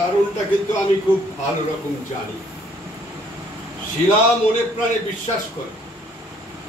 কারণটা কিন্তু আমি খুব ভালো রকম জানি। শিলা মনে প্রাণে বিশ্বাস করে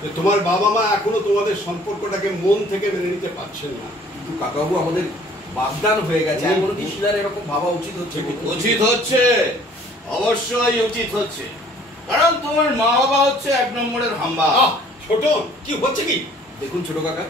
যে তোমার বাবা মা এখনো তোমাদের সম্পর্কটাকে মন থেকে মেনে নিতে পারছেন না। কিন্তু কাকাবাবু আমাদের বাগদান হয়ে গেছে, এমন কি শিলার এরকম ভাবা উচিত হচ্ছে? উচিত হচ্ছে, অবশ্যই উচিত হচ্ছে, কারণ তোমার মা বাবা হচ্ছে এক নম্বরের হাম্বা। ছোট কি হচ্ছে কি? দেখুন ছোট কাকা,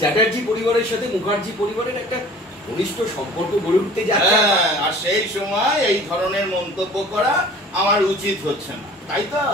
চ্যাটার্জি পরিবারের সাথে মুখার্জি পরিবারের একটা ঘনিষ্ঠ সম্পর্ক গড়ে উঠতে যাচ্ছে, আর সেই সময় এই ধরনের মন্তব্য করা আমার উচিত হচ্ছে না, তাই তো?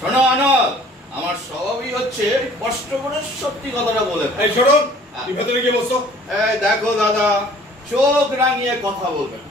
শোনো আনন্দ, আমার স্বভাবই হচ্ছে কষ্ট করে সত্যি কথাটা বলে। এই ছোট, তুমি ভেতরে গিয়ে বসো। এই দেখো দাদা, চোখ রাঙিয়ে কথা বলবে না,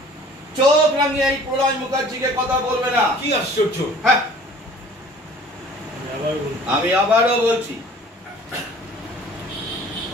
চোখ রাঙিয়ে এই প্রলয় মুখার্জিকে কথা বলবে না। কি আশ্চর্য! হ্যাঁ, আমি আবারও বলছি,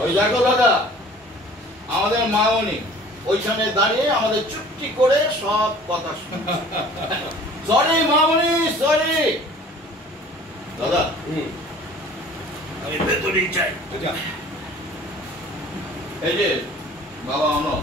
ওই দেখো দাদা, আমাদের মামনি ওইখানে দাঁড়িয়ে আমাদের চুপটি করে সব কথা শুনছে। সরি মামনি, সরি দাদা। আমি ভেতরেই চাই। এই যে বাবা অনল,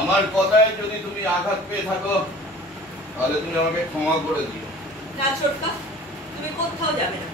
আমার কথায় যদি তুমি আঘাত পেয়ে থাকো তাহলে তুমি আমাকে ক্ষমা করে দিও। না ছোটকা, তুমি কোথাও যাবে না,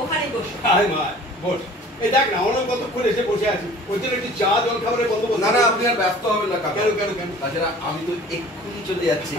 ওখানেই বসো। আয় মা, বস। এই দেখ না, অনেক কতক্ষণ এসে বসে আছি, ওই জন্য একটু চা জল খাবারের বন্দোবস্ত। না না, আপনি আর ব্যস্ত হবেন না কাকা। কেন? তাছাড়া আমি তো এক্ষুনি চলে যাচ্ছি।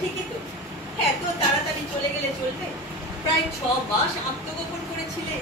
ঠিকই তো, এত তাড়াতাড়ি চলে গেলে চলবে? প্রায় 6 মাস আত্মগোপন করেছিলে,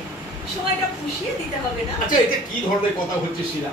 সময়টা পুষিয়ে দিতে হবে না? আচ্ছা, এটা কি ধরনের কথা হচ্ছে শিলা?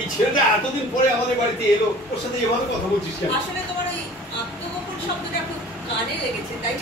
এই ছেলেটা এতদিন পরে আমাদের বাড়িতে এলো, ওর সাথে এভাবে কথা বলছিস কেন? আসলে তোমার ওই আত্মগোপন শব্দটা খুব কানে লেগেছে, তাই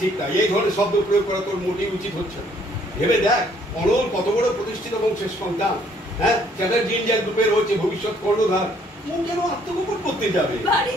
ঠিক তাই, এই ধরনের শব্দ প্রয়োগ করা তোর মোটেই উচিত হচ্ছে না। ভেবে দেখ, অনল কত বড় প্রতিষ্ঠিত বংশের সন্তান, হ্যাঁ, চ্যাটার্জি ইন্ডিয়া গ্রুপের হচ্ছে ভবিষ্যৎ কর্ণধার, ও কেন আত্মগোপন করতে যাবে? বারে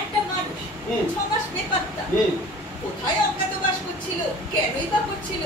একটা মানুষ 6 মাস বেপাত্তা, কোথায় অজ্ঞাতবাস করছিল, কেনই বা করছিল,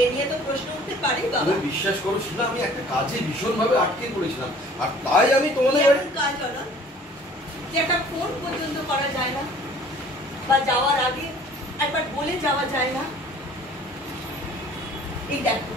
এ নিয়ে তো প্রশ্ন উঠতে পারে বাবা। বিশ্বাস করো শিলা, আমি একটা কাজে ভীষণভাবে আটকে পড়েছিলাম, আর তাই আমি তোমাদের কাজ হলো যে একটা ফোন পর্যন্ত করা যায় না, বা যাওয়ার আগে একবার বলে যাওয়া যায় না। এই দেখো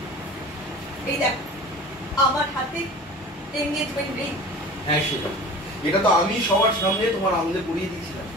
আমার হাতে এনগেজমেন্ট রিং। হ্যাঁ সেটা, এটা তো আমি সবার সামনে তোমার আনন্দে পরিয়ে দিয়েছিলাম।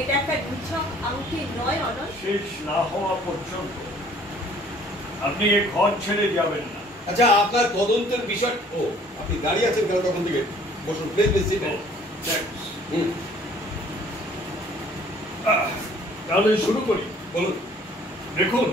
এটা একটা নিছক আংটি নয় অনল। শেষ না হওয়া পর্যন্ত আপনি এ ঘর ছেড়ে যাবেন না। আচ্ছা, আপনার তদন্তের বিষয়, আপনি দাঁড়িয়ে আছেন কেন তখন থেকে? বসুন প্লিজ, তাহলে শুরু করি। বলুন। দেখুন,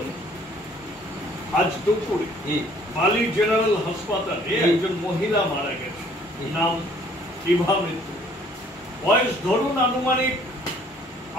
আজ দুপুরে বালি জেনারেল হাসপাতালে একজন মহিলা মারা গেছে, নাম ইভা মৃত্যু। বয়স ধরুন আনুমানিক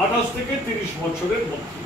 28 থেকে 30 বছরের মধ্যে।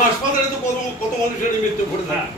হাসপাতালে তো কত মানুষের মৃত্যু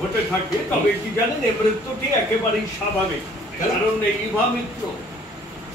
ঘটে থাকে, তবে কি জানেন, এই মৃত্যুটি একেবারেই স্বাভাবিক, কারণ এই ইভা মিত্র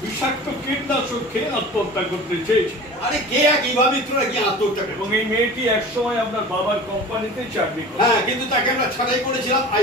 বিষাক্ত কীটনাশক খেয়ে আত্মহত্যা করতে চেয়েছে। আরে কে এক ইভা মিত্র নাকি আত্মহত্যা করে? এবং এই মেয়েটি একসময় আপনার বাবার কোম্পানিতে চাকরি করে। হ্যাঁ, কিন্তু তাকে আমরা ছাড়াই করেছিলাম, আই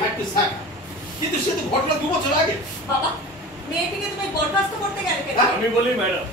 হ্যাড টু স্যাক। কিন্তু সে তো ঘটনা 2 বছর আগে। বাবা, মেয়েটিকে তুমি বরখাস্ত করতে গেলে কেন? আমি বলি ম্যাডাম,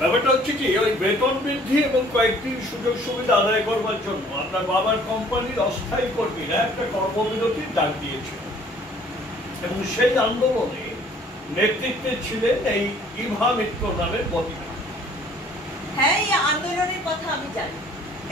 ব্যাপারটা হচ্ছে কি, ওই বেতন বৃদ্ধি এবং কয়েকটি সুযোগ সুবিধা আদায় করবার জন্য আপনার বাবার কোম্পানির অস্থায়ী কর্মীরা একটা কর্মবিরতির ডাক দিয়েছিল, এবং সেই আন্দোলনে নেতৃত্বে ছিলেন এই ইভা মিত্র নামের মহিলা। হ্যাঁ, এই আন্দোলনের কথা আমি জানি,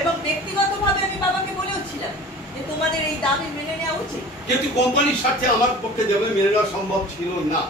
এবং ব্যক্তিগতভাবে আমি বাবাকে বলেওছিলাম যে তোমাদের এই দাবি মেনে নেওয়া উচিত। কিন্তু কোম্পানির সাথে আমার পক্ষে যাবে মেনে নেওয়া সম্ভব ছিল না।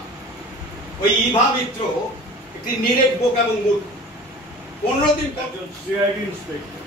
ওই ইভা মিত্র একটি নিরেট বোক এবং মূর্খ। 15 দিন সিআইডি ইন্সপেক্টর।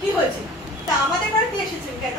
কি হয়েছে? তা আমাদের বাড়িতে এসেছেন কেন?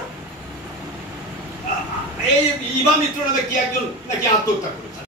এই ইভা মিত্র নামে কি একজন নাকি আত্মহত্যা করে।